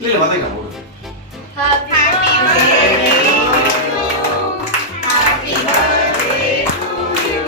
இல்ல வந்தேங்க போடு. Happy birthday to you. Happy birthday to you.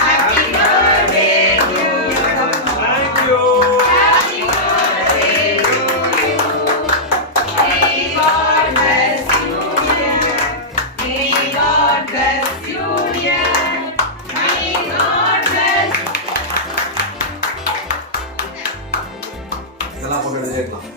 Happy birthday to you. Thank you. Happy birthday to you. May God bless you, dear. May God bless you, dear. May God bless. இதெல்லாம் போட்டு எடுக்கலாம்.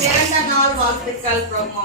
பிறந்த நாள் வாழ்த்துக்கள் promo.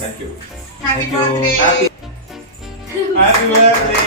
Thank you. Happy Thank you. birthday. Happy birthday.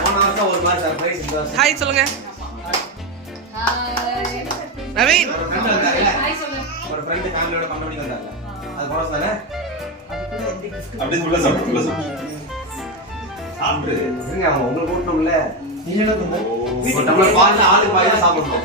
போன வருஷம் ஒரு மாதிரி சர்ப்ரைஸ் இந்த வருஷம். ஹாய் சொல்லுங்க நவீன். ஒரு friend வந்தாருல்ல? ஹாய் சொல்லுங்க. ஒரு friend ஃபேமிலியோட கம்பெனி வந்தாருல்ல? அது போன வருஷம் தானே? அப்படியே உள்ள சாப்பிடு, உள்ள சாப்பிடு. சாப்பிடு. இருங்க, அவங்க உங்களுக்கு கூட்டணும்ல. ஒரு டம்ளர் பால்ல ஆளுக்கு பாதி தான் சாப்பிடணும்.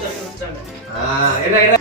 என்ன என்ன?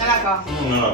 நல்லா இருக்கா? நல்லா.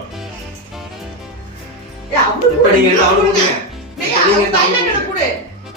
ஏய் அவளுக்கு இப்ப நீங்க எடுத்து அவளுக்கு கொடுங்க. டேய் நீங்க அவ எடுத்து கையில அவளுக்கு கிட்ட கொடுங்க. குடு.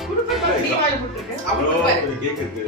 குடு போய் நீ வாயில போட்டுருக்கு. அவளுக்கு அவ்வளோ பாரு. பெரிய கேக் இருக்கு.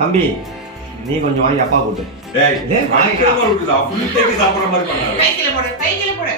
தம்பி நீ கொஞ்சம் வாங்கி அப்பா போட்டு. டேய், டேய், பயங்கரமா இருக்குது. அப்படியே கேக் சாப்பிடுற மாதிரி பண்ணாரு. கையில போடு. கையில போடு.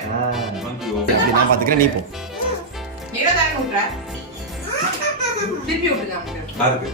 Thank you. அப்படி நான் பாத்துக்கிறேன், நீ போ. நீங்க தானே விட்ற. திருப்பி விட்டுங்க அவங்களுக்கு. நல்லா இருக்கு.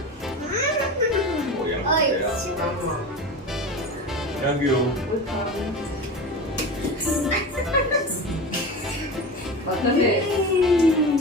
ஓ, எனக்கு தேவையா? Thank you.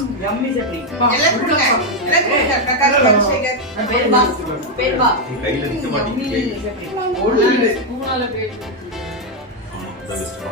எல்லாம் கொடுங்க. எல்லாம் கொடுங்க. கக்கால அபிஷேகர். நீ கையில நிக்க மாட்டேங்குது கேக். ஆமா, அதான் best பா.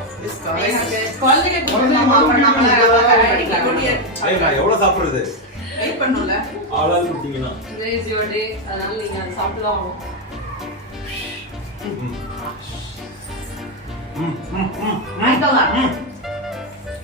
குழந்தைங்க கொடுக்கலாமா? பண்ணாமல அடிக்கலாம். கொடிய ஐயோ, நான் எவ்வளவு சாப்பிடுறது? வெயிட் பண்ணுல. ஆளாள் கொடுத்தீங்கன்னா.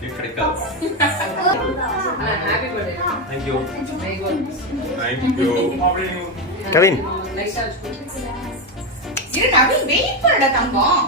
கேக் கிடைக்காது. Thank you. Thank you. Kavin இரு நவீன் வெயிட் பண்ணுடா தங்கம்.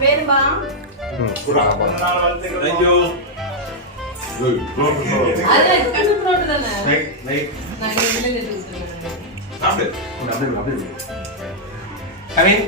பேருமா? குரா. Thank you. Good. Right right சாப்பிடு. அப்படியே கவின்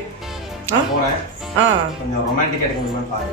ஆ? போறேன். ஆ கொஞ்சம் ரொமான்டிக்கா எடுக்க முடியுமா பாரு.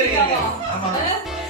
இருங்க. ஆமா.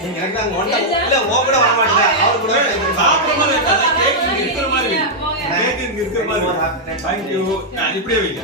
நீங்க எனக்கு அங்க ஒண்ணா இல்ல உன் கூட வர மாட்டேன். அவரு கூட சாப்பிடுற மாதிரி இருக்காது. கேக் இங்க இருக்கிற மாதிரி இருக்கு. கேக் இங்க இருக்கிற மாதிரி இருக்கு. Thank you. நான் இப்படியே வைங்க.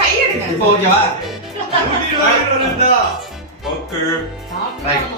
கை எடுங்க. இப்போ ஓகேவா? ஓகே. ரைட்.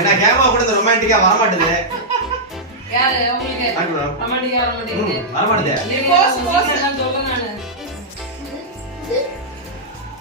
ஏன்னா கேமா கூட இந்த ரொமான்டிக்கா வர மாட்டேது. வர மாட்டேது.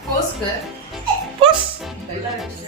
Post push. கையில வச்சு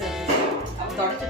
அப்ப தொடச்சு